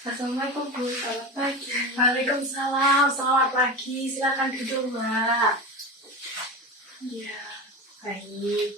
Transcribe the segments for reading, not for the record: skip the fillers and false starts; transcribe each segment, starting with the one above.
Assalamualaikum Bu, selamat pagi. Waalaikumsalam, selamat pagi. Silakan duduk, Mbak. Iya. Baik.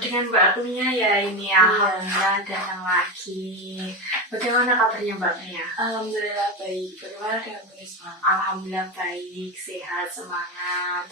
Dengan Mbak Agnia ya ini alhamdulillah datang lagi. Bagaimana kabarnya Mbak Agnia? Alhamdulillah baik. Bagaimana dengan Bu Risma? Alhamdulillah baik, sehat, semangat.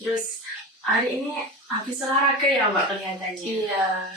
Terus hari ini habis olahraga ya Mbak kelihatannya? Iya.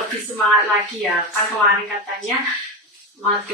Lebih semangat lagi ya. Kan kemarin katanya mata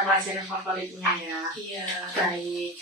pelajaran favoritnya ya. Iya. Baik.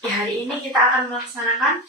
Hari ini kita akan melaksanakan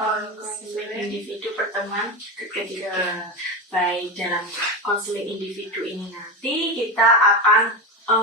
konseling individu pertemuan ketiga. Baik, dalam konseling individu ini nanti kita akan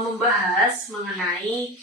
membahas mengenai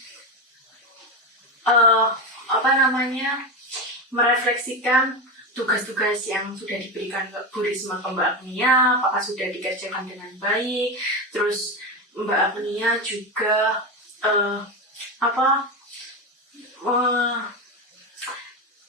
merefleksikan tugas-tugas yang sudah diberikan ke Bu Risma ke Mbak Agnia, apakah sudah dikerjakan dengan baik. Terus Mbak Agnia juga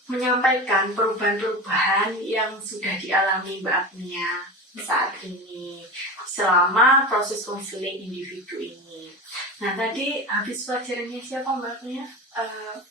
menyampaikan perubahan-perubahan yang sudah dialami Mbak Agnia saat ini selama proses konseling individu ini. Nah, tadi habis pelajarannya siapa Mbak Agnia?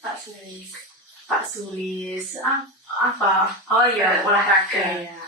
Pak Sulis. Pak Sulis. Apa? Oh ya, olahraga ya.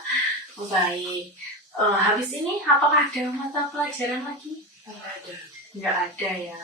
Baik. Habis ini apakah ada mata pelajaran lagi? Enggak ada. Enggak ada ya.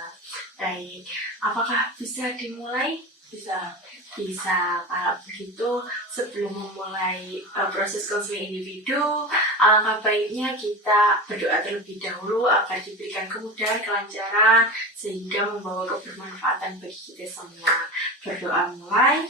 Baik. Apakah bisa dimulai? Bisa. Kalau begitu sebelum memulai proses konseling individu, alangkah baiknya kita berdoa terlebih dahulu agar diberikan kemudahan, kelancaran, sehingga membawa kebermanfaatan bagi kita semua. Berdoa mulai.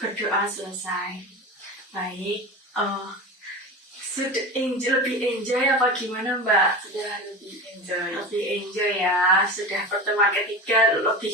Berdoa selesai. Baik. Sudah lebih enjoy apa gimana Mbak? Sudah lebih enjoy. Lebih enjoy ya. Sudah pertemuan ketiga lebih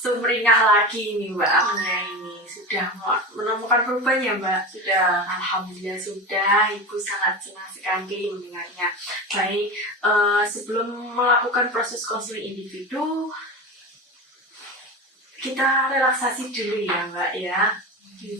sumringah lagi nih Mbak Agnia ini. Sudah menemukan perubahan ya Mbak? Sudah. Alhamdulillah sudah. Ibu sangat senang sekali mendengarnya. Baik, sebelum melakukan proses konseling individu, kita relaksasi dulu ya Mbak ya.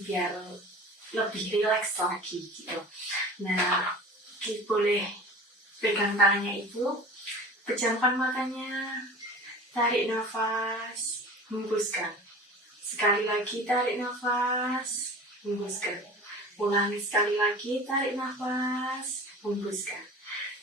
Biar lebih rileks lagi gitu. Nah, boleh pegang tangannya Ibu, pejamkan matanya, tarik nafas, hembuskan. Sekali lagi tarik nafas, hembuskan. Ulangi sekali lagi, tarik nafas, hembuskan.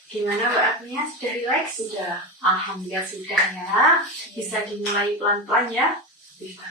Gimana Mbak Agnia? Sudah rileks? Sudah. Alhamdulillah sudah ya. Bisa dimulai pelan-pelan ya? Bisa.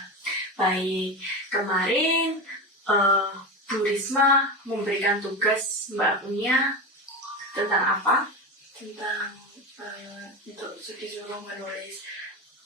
Baik, kemarin Bu Risma memberikan tugas Mbak Agnia tentang apa? Tentang untuk disuruh menulis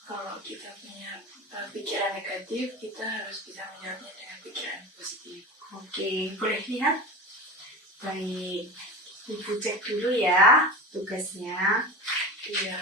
kalau kita punya pikiran negatif, kita harus bisa menjawabnya dengan pikiran positif. Oke, boleh lihat? Baik, Ibu cek dulu ya tugasnya. Iya.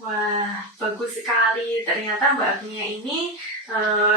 Wah, bagus sekali. Ternyata Mbak Agnia ini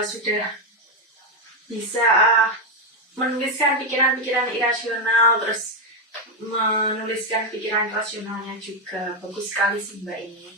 sudah bisa menuliskan pikiran-pikiran irasional, terus menuliskan pikiran rasionalnya juga. Bagus sekali sih Mbak ini.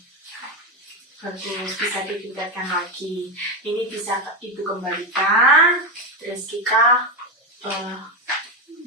Bagus, bisa ditingkatkan lagi. Ini bisa Ibu kembalikan, terus kita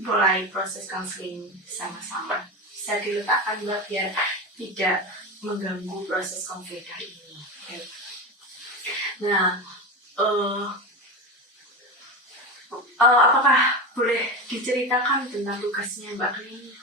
mulai proses konseling sama-sama. Bisa diletakkan Mbak biar tidak mengganggu proses konseling hari ini. Nah, apakah boleh diceritakan tentang tugasnya Mbak Agnia?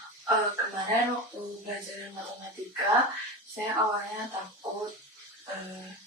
Kemarin waktu pelajaran matematika, saya awalnya takut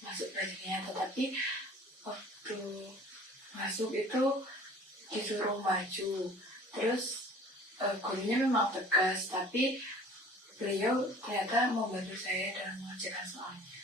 masuk belajarnya, tetapi waktu masuk itu disuruh maju. Terus gurunya memang tegas, tapi beliau ternyata membantu saya dalam mengerjakan soalnya.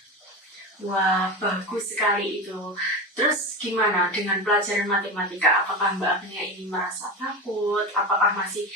Wah, bagus sekali itu. Terus gimana dengan pelajaran matematika? Apakah Mbak Agnia ini merasa takut? Apakah masih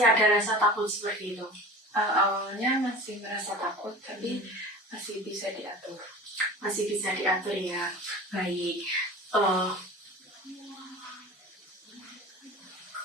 ada rasa takut seperti itu? Awalnya masih merasa takut, tapi masih bisa diatur. Masih bisa diatur ya. Baik.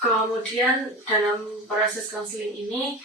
Kemudian dalam proses konseling ini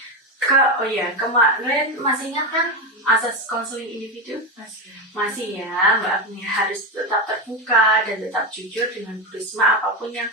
Oh ya, kemarin masih ingat kan asas konseling individu? Masih ya, Mbak Agnia harus tetap terbuka dan tetap jujur dengan Bu Risma apapun yang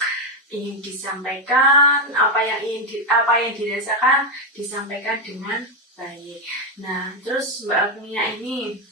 ingin disampaikan, apa yang dirasakan disampaikan dengan baik. Nah, terus Mbak Agnia ini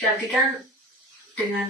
jadi kan dengan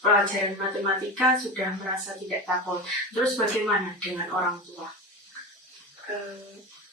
pelajaran matematika sudah merasa tidak takut. Terus bagaimana dengan orang tua?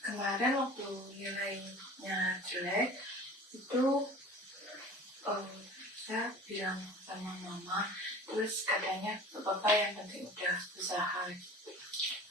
Kemarin waktu nilainya jelek itu saya bilang sama mama, terus katanya papa yang penting udah usaha.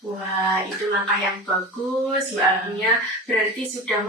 Wah, itu langkah yang bagus. Mbak Agnia berarti sudah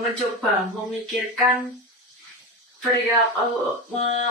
mencoba memikirkan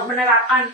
menerapkan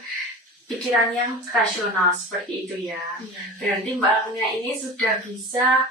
pikiran yang rasional seperti itu ya. Berarti Mbak Agnia ini sudah bisa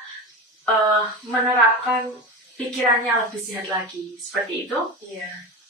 menerapkan pikirannya lebih sehat lagi, seperti itu?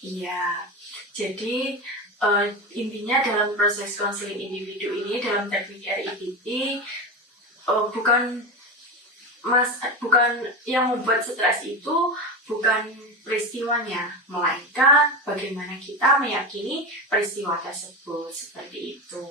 Iya. Jadi intinya dalam proses konseling individu ini dalam teknik RIPT bukan yang membuat stres itu bukan peristiwanya, melainkan bagaimana kita meyakini peristiwa tersebut, seperti itu.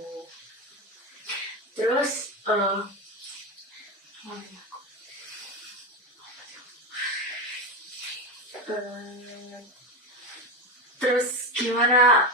Terus gimana,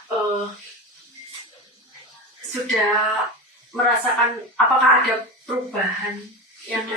sudah merasakan apakah ada perubahan yang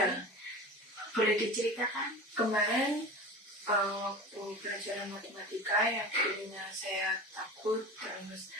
boleh diceritakan? Kemarin waktu pelajaran matematika yang dulunya saya takut terus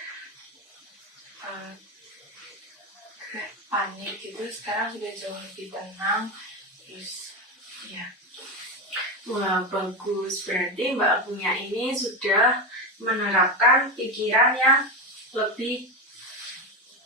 panik gitu, sekarang sudah jauh lebih tenang. Terus ya. Wah, bagus. Berarti Mbak Agnia ini sudah menerapkan pikiran yang lebih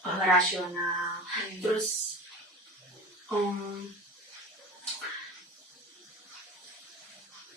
rasional. Terus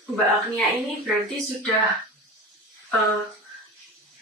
Mbak Agnia ini berarti sudah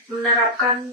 menerapkan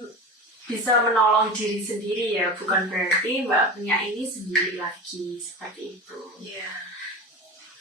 bisa menolong diri sendiri ya, bukan berarti Mbak Agnia ini sendiri lagi, seperti itu.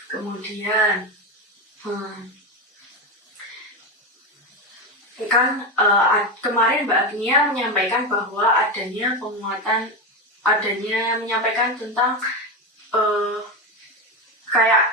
Kemudian kemarin Mbak Agnia menyampaikan bahwa menyampaikan tentang kayak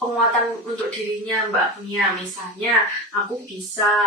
penguatan untuk dirinya Mbak Agnia. Misalnya aku bisa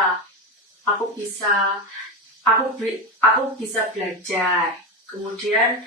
belajar. Kemudian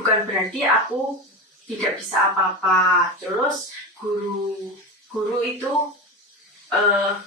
bukan berarti aku tidak bisa apa-apa. Terus guru itu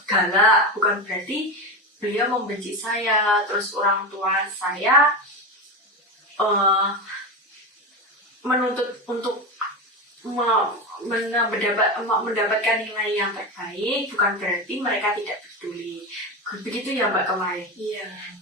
galak, bukan berarti beliau membenci saya. Terus orang tua saya menuntut untuk mendapatkan nilai yang terbaik, bukan berarti mereka tidak peduli. Begitu ya Mbak kemarin?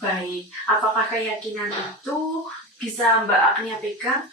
Baik. Apakah keyakinan itu bisa Mbak Agnia pegang?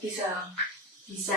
Bisa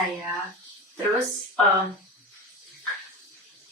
ya. Terus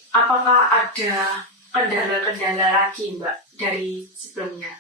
apakah ada kendala-kendala lagi Mbak dari sebelumnya?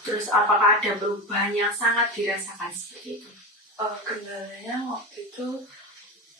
Terus apakah ada perubahan yang sangat dirasakan seperti itu? Kendalanya waktu itu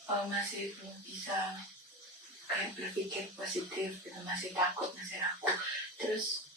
masih belum bisa kayak berpikir positif gitu, masih takut, masih ragu. Terus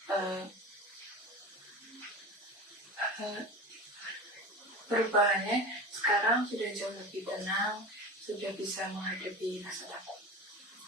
perubahannya sekarang sudah jauh lebih tenang, sudah bisa menghadapi rasa takut.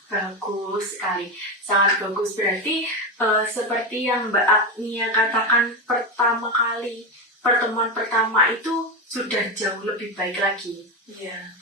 Bagus sekali, sangat bagus. Berarti seperti yang Mbak Agnia katakan pertemuan pertama itu sudah jauh lebih baik lagi.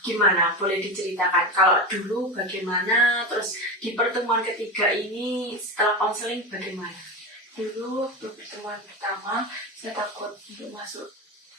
Gimana? Boleh diceritakan? Kalau dulu bagaimana? Terus di pertemuan ketiga ini setelah konseling bagaimana? Dulu waktu pertemuan pertama saya takut untuk masuk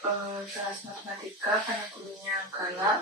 kelas matematika karena gurunya galak.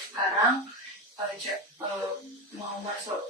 Sekarang mau masuk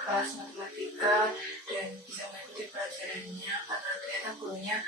kelas matematika dan bisa mengikuti pelajarannya karena ternyata gurunya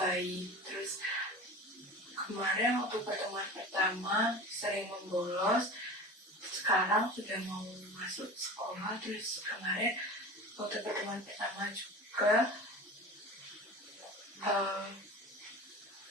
baik. Terus kemarin waktu pertemuan pertama sering membolos, sekarang sudah mau masuk sekolah. Terus kemarin waktu pertemuan pertama juga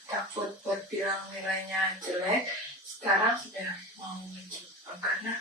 takut buat bilang nilainya jelek, sekarang sudah mau mencoba. karena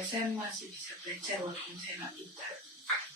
saya masih bisa belajar walaupun saya nggak pintar.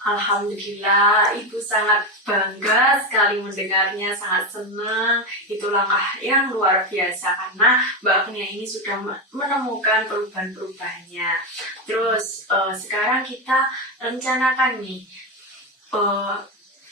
Alhamdulillah, Ibu sangat bangga sekali mendengarnya, sangat senang. Itu langkah yang luar biasa karena Mbak Agnia ini sudah menemukan perubahan-perubahannya. Terus sekarang kita rencanakan nih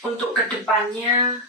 untuk kedepannya.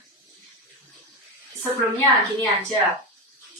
Sebelumnya gini aja,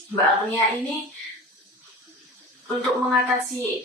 Mbak Agnia ini untuk mengatasi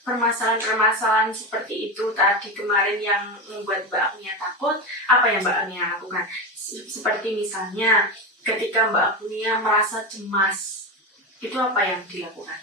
permasalahan-permasalahan seperti itu tadi kemarin yang membuat Mbak Agnia takut, apa yang Mbak Agnia lakukan? Seperti misalnya ketika Mbak Agnia merasa cemas, itu apa yang dilakukan?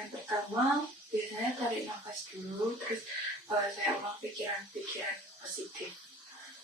Yang pertama biasanya tarik nafas dulu, terus saya ulang pikiran-pikiran positif.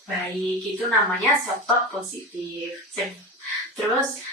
Baik, itu namanya self-talk positif. Terus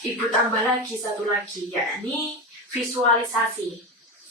Ibu tambah lagi satu lagi, yakni visualisasi.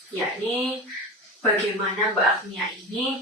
Yakni bagaimana Mbak Agnia ini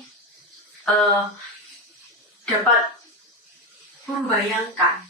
dapat membayangkan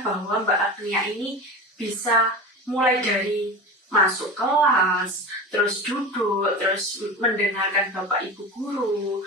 bahwa Mbak Agnia ini bisa mulai dari masuk kelas, terus duduk, terus mendengarkan Bapak Ibu guru,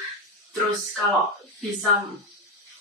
terus kalau bisa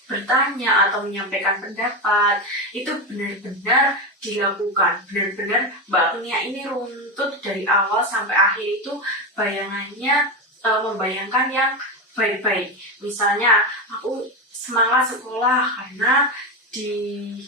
bertanya atau menyampaikan pendapat, itu benar-benar dilakukan. Benar-benar Mbak Agnia ini runtut dari awal sampai akhir itu bayangannya membayangkan yang baik-baik. Misalnya aku semangat sekolah karena di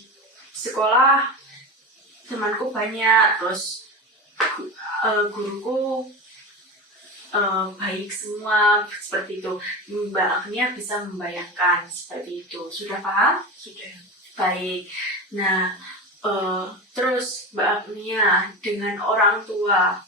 sekolah temanku banyak, terus guruku baik semua, seperti itu. Mbak Agnia bisa membayangkan seperti itu. Sudah paham? Sudah. Baik. Nah, terus Mbak Agnia dengan orang tua,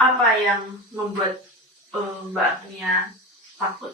apa yang membuat Mbak Agnia takut?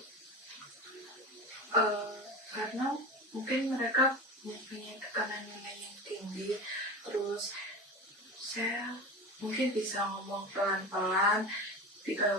Karena mungkin mereka mempunyai tekanan nilai yang tinggi, terus saya mungkin bisa ngomong pelan-pelan,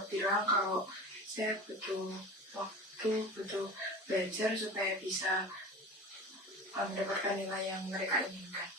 bilang kalau saya butuh waktu, butuh belajar supaya bisa mendapatkan nilai yang mereka inginkan.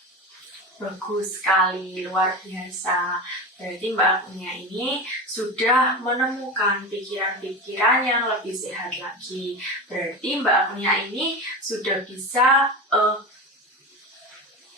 Bagus sekali, luar biasa. Berarti Mbak Agnia ini sudah menemukan pikiran-pikiran yang lebih sehat lagi. Berarti Mbak Agnia ini sudah bisa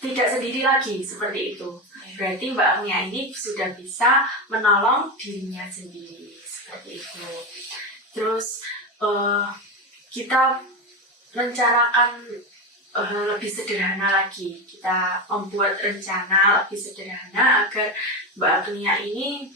tidak sendiri lagi, seperti itu. Berarti Mbak Agnia ini sudah bisa menolong dirinya sendiri, seperti itu. Terus kita rencanakan lebih sederhana lagi. Kita membuat rencana lebih sederhana agar Mbak Agnia ini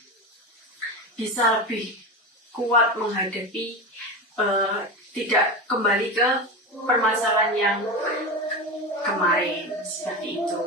bisa lebih kuat menghadapi tidak kembali ke permasalahan yang kemarin, seperti itu.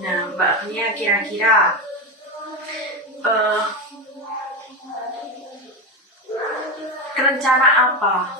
Nah, Mbak Agnia kira-kira rencana apa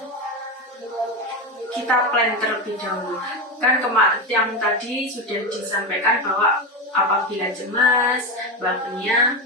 kita plan terlebih dahulu? Kan yang tadi sudah disampaikan bahwa apabila cemas, Mbak Agnia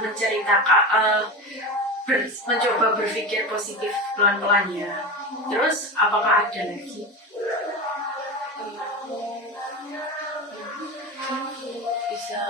menceritakan mencoba berpikir positif pelan-pelan ya. Terus apakah ada lagi? Bisa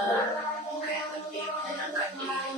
kayak lebih menenangkan diri.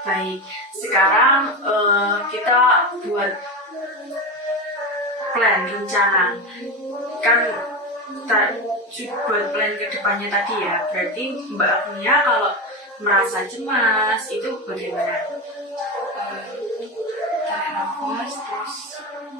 Baik. Sekarang kita buat plan, rencana. Kan buat plan ke depannya tadi ya. Berarti Mbak Agnia kalau merasa cemas itu bagaimana? Tarik nafas, terus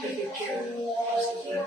berpikir positif.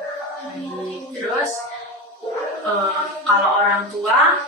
Terus kalau orang tua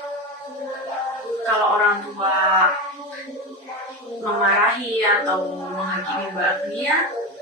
memarahi atau menghakimi Mbak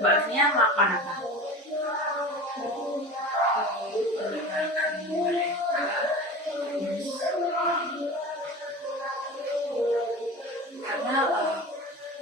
Agnia melakukan apa? Mendengarkan mereka, terus karena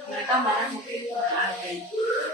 mereka marah mungkin menghargai.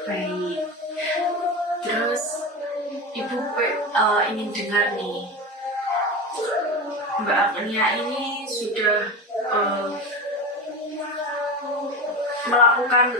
Baik. Terus Ibu ingin dengar nih, Mbak Agnia ini sudah melakukan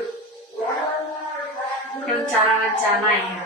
rencana-rencana ya.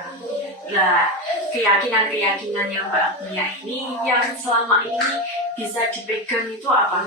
Nah, keyakinan-keyakinan yang Mbak punya ini yang selama ini bisa dipegang itu apa?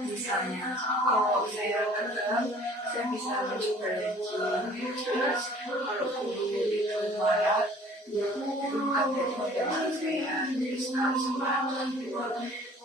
Misalnya, Kalau saya gagal, saya bisa mencoba lagi. Terus kalau guru itu marah, itu bukan berarti motivasi saya. Terus kalau sama guru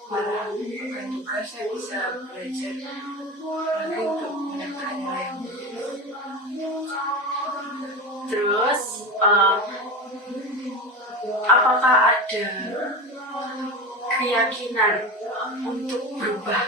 marah bukan juga saya bisa belajar lagi untuk mendapatkan nilai yang bagus. terus apakah ada keyakinan untuk berubah?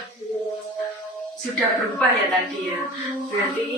Sudah berubah ya tadi ya. Berarti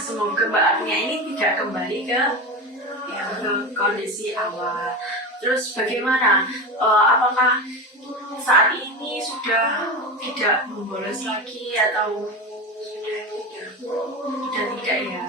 semoga Mbak Agnia ini tidak kembali ke kondisi awal. Terus bagaimana? Apakah saat ini sudah tidak membolos lagi atau sudah tidak ya?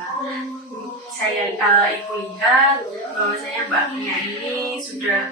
Saya ibu lihat bahwasanya Mbak Agnia ini sudah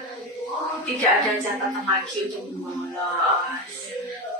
tidak ada catatan lagi untuk membolos.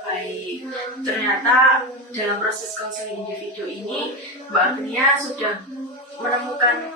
Baik, ternyata dalam proses konseling individu ini Mbak Agnia sudah menemukan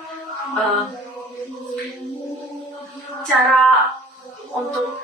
cara untuk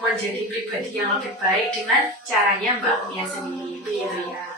menjadi pribadi yang lebih baik dengan caranya Mbak Agnia sendiri, begitu ya.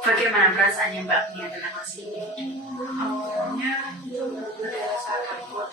Bagaimana perasaannya Mbak Agnia dalam konseling individu? Awalnya itu ada rasa takut,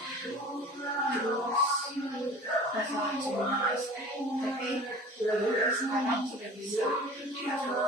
terus rasa cemas, tapi sekarang sudah bisa diatur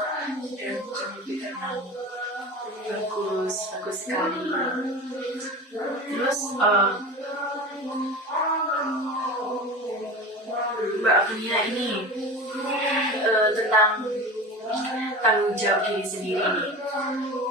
dan jauh lebih tenang. Bagus sekali. Terus Mbak Agnia ini tentang tanggung jawab diri sendiri nih.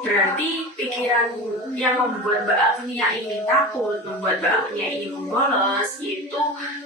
Berarti pikiran yang membuat Mbak Agnia ini takut, membuat Mbak Agnia ini membolos itu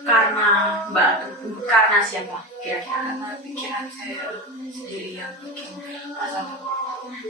karena siapa kira-kira? Karena pikiran saya sendiri yang bikin rasa takut.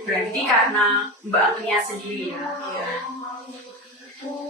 Berarti karena Mbak Agnia sendiri ya. Iya.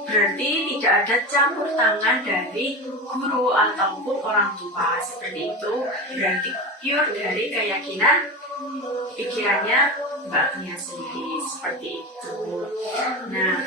Berarti tidak ada campur tangan dari guru ataupun orang tua seperti itu. Berarti pure dari keyakinan pikirannya Mbak Agnia sendiri seperti itu. Nah,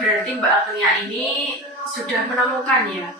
berarti Mbak Agnia ini sudah menemukan ya,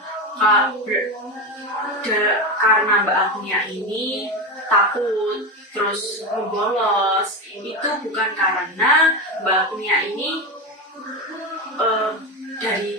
karena Mbak Agnia ini takut terus membolos itu bukan karena Mbak Agnia ini dari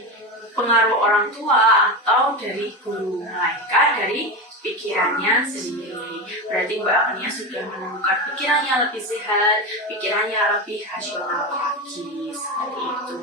pengaruh orang tua atau dari guru, melainkan dari pikirannya sendiri. Berarti Mbak Agnia sudah menemukan pikirannya lebih sehat, pikirannya lebih rasional lagi, seperti itu.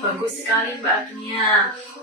Bagus sekali Mbak Agnia.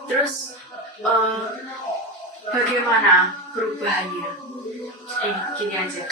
Terus bagaimana perubahannya? Gini aja.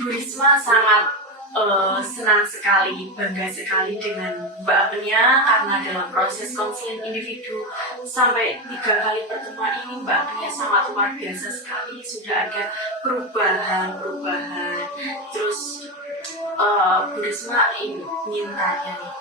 Bu Risma sangat senang sekali, bangga sekali dengan Mbak Agnia karena dalam proses konseling individu sampai 3 kali pertemuan ini Mbak Agnia sangat luar biasa sekali, sudah ada perubahan. Terus Bu Risma ingin tanya nih,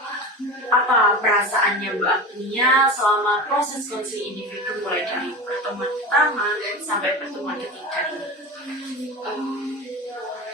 apa perasaannya Mbak Agnia selama proses konseling individu mulai dari pertemuan pertama sampai pertemuan ketiga ini?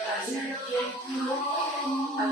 Rasanya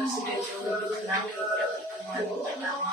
sudah jauh lebih tenang daripada pertemuan pertama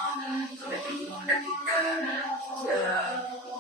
sampai pertemuan ketiga.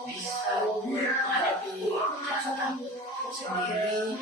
Bisa menghadapi rasa takut sendiri,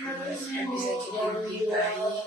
terus bisa jadi lebih baik.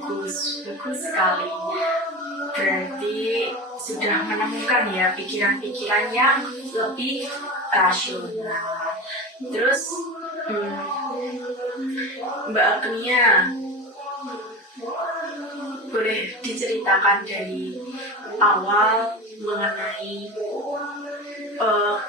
Bagus sekali. Berarti sudah menemukan ya pikiran-pikiran yang lebih rasional. Terus Mbak Agnia, boleh diceritakan dari awal mengenai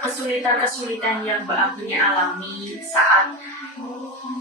kesulitan-kesulitan yang Mbak Agnia alami saat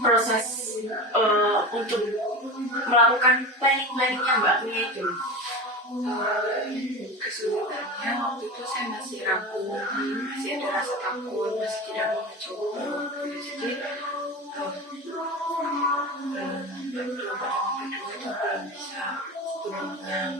proses untuk melakukan planning-planningnya Mbak Agnia itu? Kesulitannya waktu itu saya masih ragu, masih ada rasa takut, masih tidak mau mencoba. Jadi pertemuan kedua itu belum bisa sepenuhnya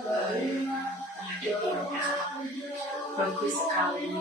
menghadapinya. Bagus sekali.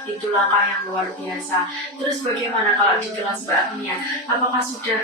Itu langkah yang luar biasa. Terus bagaimana kalau di kelas Mbak Agnia? Apakah sudah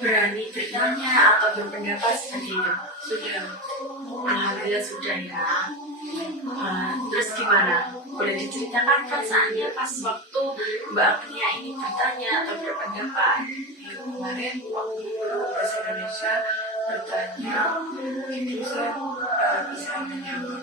berani bertanya atau berpendapat seperti itu? Sudah. Alhamdulillah sudah ya. Terus gimana? Boleh diceritakan perasaannya pas waktu Mbak Agnia ini bertanya atau berpendapat? Ya, kemarin waktu bahasa Indonesia bertanya, itu saya bisa menjawab.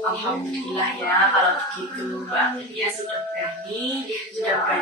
Alhamdulillah ya kalau begitu Mbak Agnia sudah berani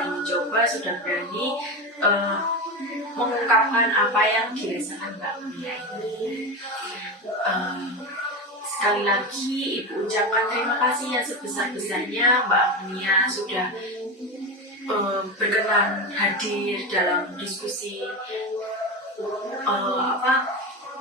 mencoba, sudah berani mengungkapkan apa yang dirasakan Mbak Agnia ini. Sekali lagi Ibu ucapkan terima kasih yang sebesar-besarnya Mbak Agnia sudah berkenan hadir dalam diskusi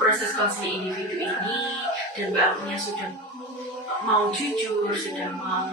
proses konseling individu ini, dan Mbak Agnia sudah mau jujur, sudah mau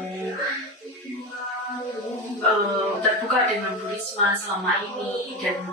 terbuka dengan Bu Risma selama ini dan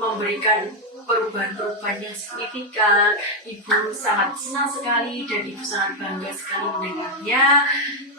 memberikan perubahan-perubahan yang signifikan. Ibu sangat senang sekali dan Ibu sangat bangga sekali mendengarnya.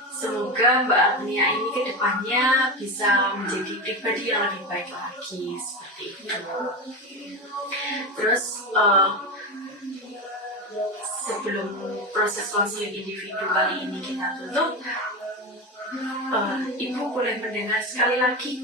Semoga Mbak Agnia ini ke depannya bisa menjadi pribadi yang lebih baik lagi seperti itu. Terus sebelum proses konseling individu kali ini kita tutup, Ibu boleh mendengar sekali lagi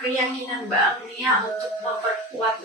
keyakinan Mbak Agnia untuk memperkuat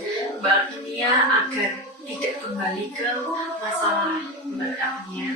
Mbak Agnia agar tidak kembali ke masalah Mbak Agnia.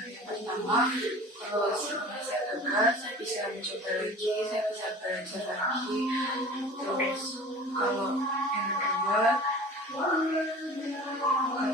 Yang pertama, kalau saya gagal, saya bisa mencoba lagi, saya bisa belajar lagi. Terus kalau yang kedua, kalau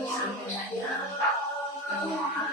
misalnya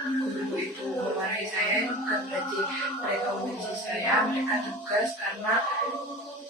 guru itu memarahi saya, bukan berarti mereka membenci saya, mereka tegas karena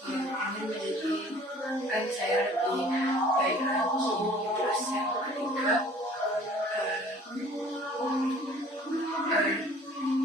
ingin menjadikan saya lebih baik lagi. Terus yang ketiga,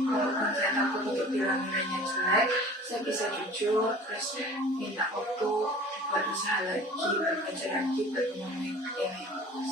kalaupun saya takut untuk bilang nilainya jelek, saya bisa jujur, terus minta waktu, berusaha lagi, belajar lagi, bermain yang bagus.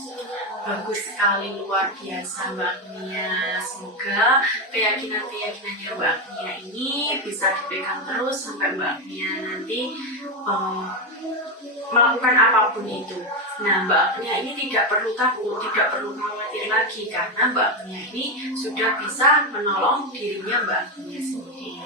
Bagus sekali, luar biasa Mbak Agnia. Semoga keyakinan-keyakinannya Mbak Agnia ini bisa dipegang terus sampai Mbak Agnia nanti melakukan apapun itu. Nah, Mbak Agnia ini tidak perlu takut, tidak perlu khawatir lagi karena Mbak Agnia ini sudah bisa menolong dirinya Mbak Agnia sendiri.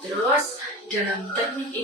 Terus dalam teknik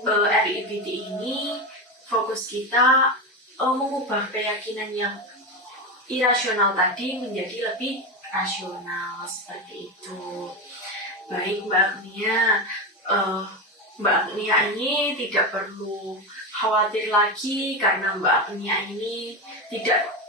RIBT ini fokus kita mengubah keyakinan yang irasional tadi menjadi lebih rasional seperti itu. Baik Mbak Agnia, Mbak Agnia ini tidak perlu khawatir lagi karena Mbak Agnia ini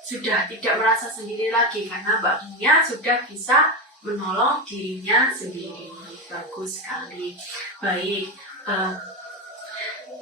sudah tidak merasa sendiri lagi karena Mbak Agnia sudah bisa menolong dirinya sendiri. Bagus sekali. Baik,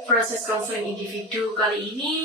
proses konseling individu kali ini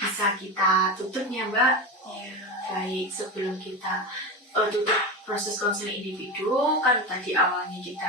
bisa kita tutup ya Mbak? Ya. Baik, sebelum kita tutup proses konseling individu, kan tadi awalnya kita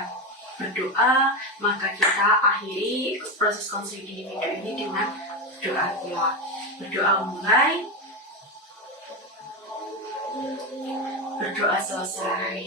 berdoa, maka kita akhiri proses konseling individu ini dengan doa pula. Berdoa mulai, berdoa selesai.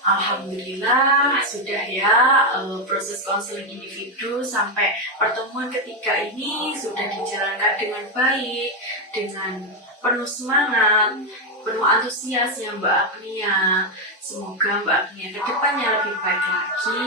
Alhamdulillah sudah ya, proses konseling individu sampai pertemuan ketiga ini sudah dijalankan dengan baik, dengan penuh semangat, penuh antusias ya Mbak Agnia. Semoga Mbak Agnia ke depannya lebih baik lagi,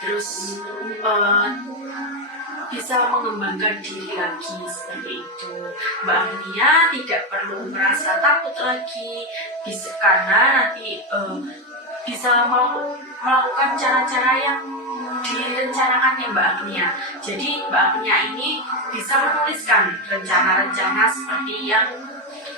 terus bisa mengembangkan diri lagi seperti itu. Mbak Agnia tidak perlu merasa takut lagi, karena nanti bisa melakukan cara-cara yang direncanakannya Mbak Agnia. Jadi Mbak Agnia ini bisa menuliskan rencana-rencana seperti yang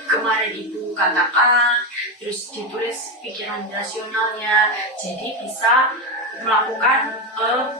kemarin Ibu katakan, terus ditulis pikiran rasionalnya. Jadi bisa melakukan hal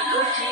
itu di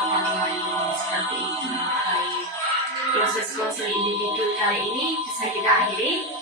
tempat lain seperti itu. Baik, proses konseling individu kali ini bisa kita akhiri.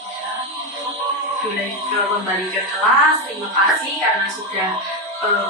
Boleh kembali ke kelas. Terima kasih karena sudah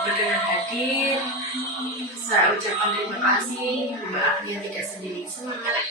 berkenan hadir. Saya ucapkan terima kasih. Mbak Agnia tidak sendiri. Semangat.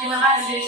Terima kasih.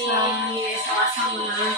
Sama-sama.